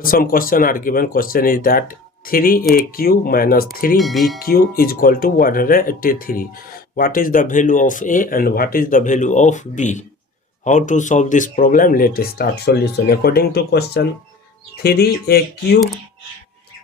Some question are given. Question is that 3aq minus 3bq is equal to 183. What is the value of a and what is the value of b? How to solve this problem? Let's start solution. According to question, 3aq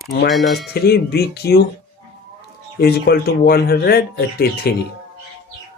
minus 3bq is equal to 183.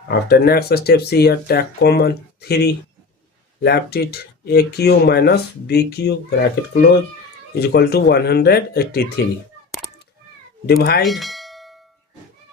After next step, see here, take common 3, left it, aq minus bq bracket close is equal to 183.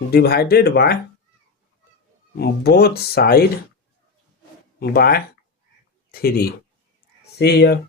Divided by both side by 3. See here,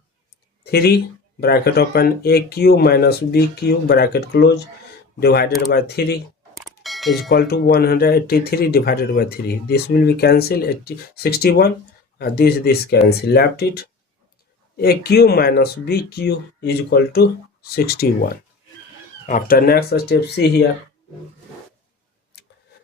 3 bracket open, aq minus bq bracket close divided by 3 is equal to 183 divided by 3. This will be cancelled, 61. This cancel, left it, aq minus bq is equal to 61. After next step, see here,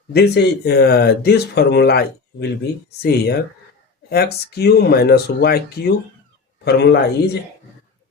this formula will be, see here, xq minus yq. Formula is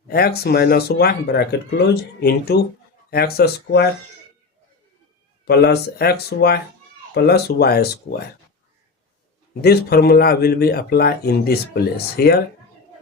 x minus y bracket close into x square plus xy plus y square. This formula will be applied in this place. Here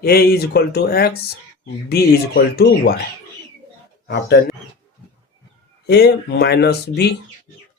a is equal to x, b is equal to y. After a minus b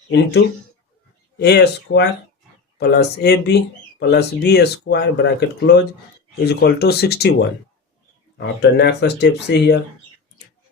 into a square plus ab plus b square bracket close is equal to 61. After next step, see here,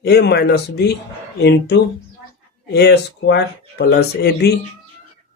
a minus b into a square plus ab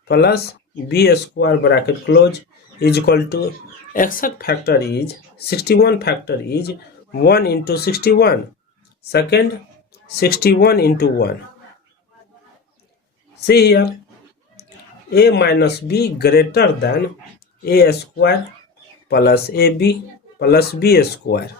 plus b square bracket close is equal to, exact factor is 61, factor is 1 into 61, second 61 into 1. See here, a minus b greater than a square plus ab plus b square.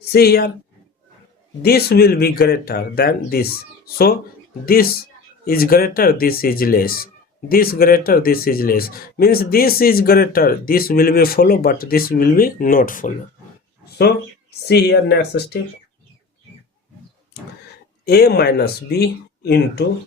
See here, this will be greater than this, so this is greater, this is less, this greater, this is less, means this is greater, this will be follow, but this will be not follow. So see here, next step, a minus b into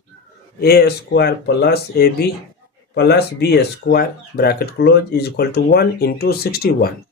a square plus ab plus b square bracket close is equal to 1 into 61.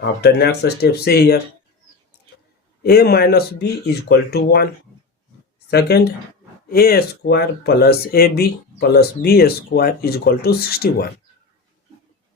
After next step, see here, a minus b is equal to 1, second a square plus ab plus b square is equal to 61.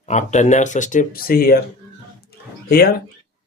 After next step, see here, a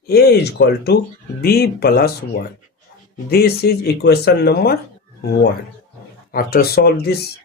is equal to b plus 1. This is equation number 1. After solve this,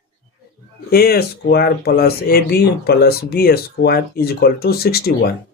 a square plus ab plus b square is equal to 61.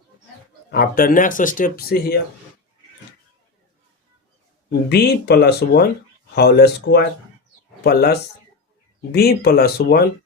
After next step, see here, b plus 1 whole square plus b plus 1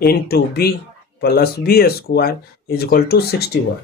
into b plus b square is equal to 61.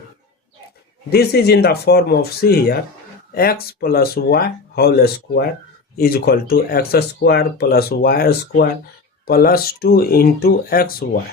This is in the form of, see here, x plus y whole square is equal to x square plus y square plus 2 into xy.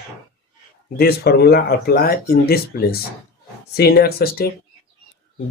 This formula applied in this place. See next step,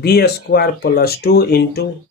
b square plus 2 into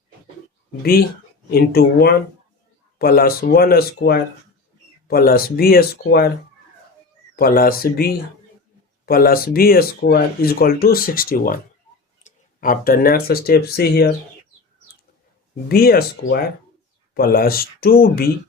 b into 1 plus 1 square plus b square plus b square is equal to 61. After next step, see here, b square plus 2b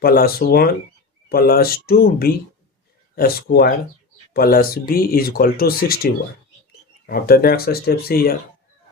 plus 1 plus 2b square plus b is equal to 61. After next step, see here,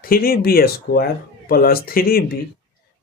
3b square plus 3b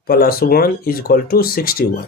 plus 1 is equal to 61.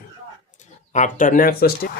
After next step,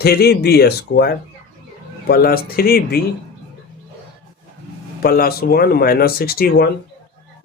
3b square plus 3b plus 1 minus 61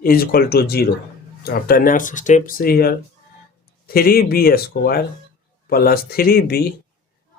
is equal to 0. After next step, see here, 3b square plus 3b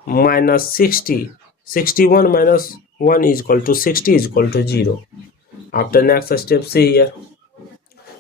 minus 61 minus 1 is equal to 60 is equal to 0. After next step, see here,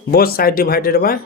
both side divided by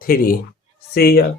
3. See here,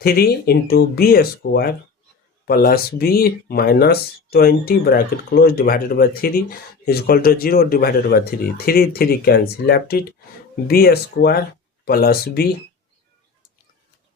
3 into b square plus b minus 20 bracket close divided by 3 is equal to 0 divided by 3. 3 cancel, left it b square plus b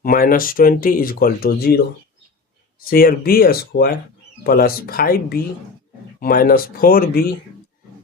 minus 20 is equal to 0. So here b square plus 5b minus 4b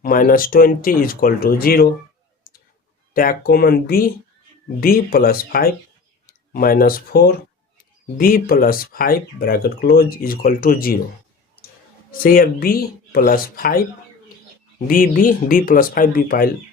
minus 20 is equal to 0. Take common b plus 5 minus 4 b plus 5 bracket close is equal to 0. So here b plus 5 b plus 5 b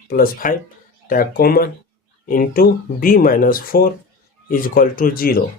plus 5 take common into b minus 4 is equal to 0.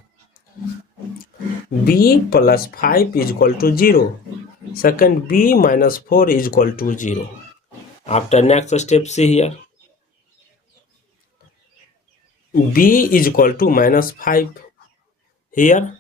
b plus 5 is equal to 0. Second, b minus 4 is equal to 0. After next step, see here, b is equal to minus 5. Here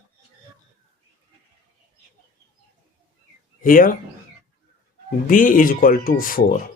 b is equal to 4.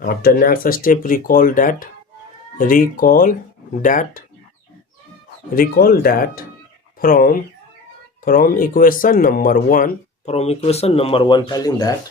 After next step, recall that from equation number 1, telling that,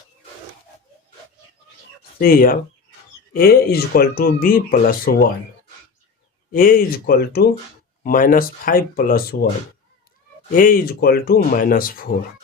see here, a is equal to b plus 1, a is equal to minus 5 plus 1, a is equal to minus 4.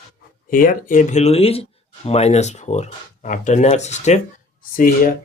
Here a value is minus 4. After next step, see here,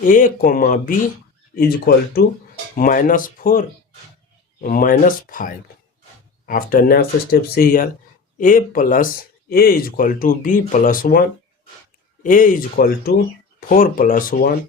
a comma b is equal to minus 4 minus 5. After next step, see here, a is equal to b plus 1, a is equal to 4 plus 1,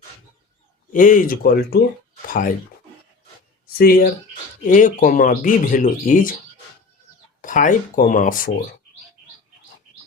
a is equal to 5. See here, a comma b value is 5 comma 4.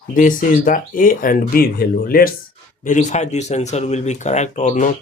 This is the a and b value. Let's verify this answer will be correct or not.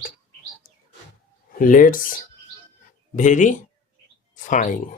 Let's verifying.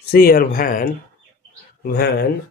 See here, when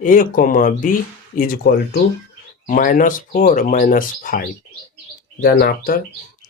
a comma b is equal to minus 4 minus 5, then after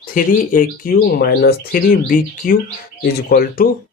3aq minus 3bq is equal to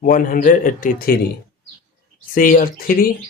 183. See here, 3,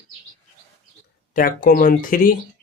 take common 3,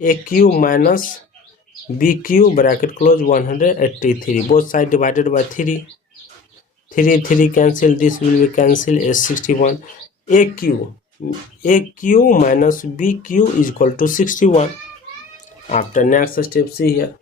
aq minus bq bracket close 183, both side divided by 3 cancel, this will be cancel as 61. aq minus bq is equal to 61. After next step, see here,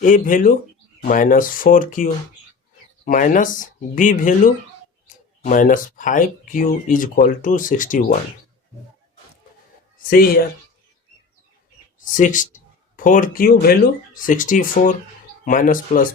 a value minus 4q minus b value minus 5q is equal to 61. See here, 4q value 64 minus plus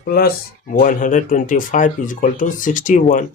125 is equal to 61.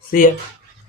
See here,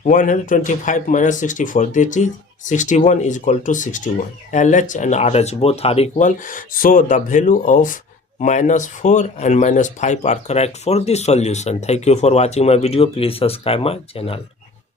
125 minus 64, that is 61 is equal to 61. LH and RH both are equal, so the value of minus 4 and minus 5 are correct for this solution. Thank you for watching my video. Please subscribe my channel.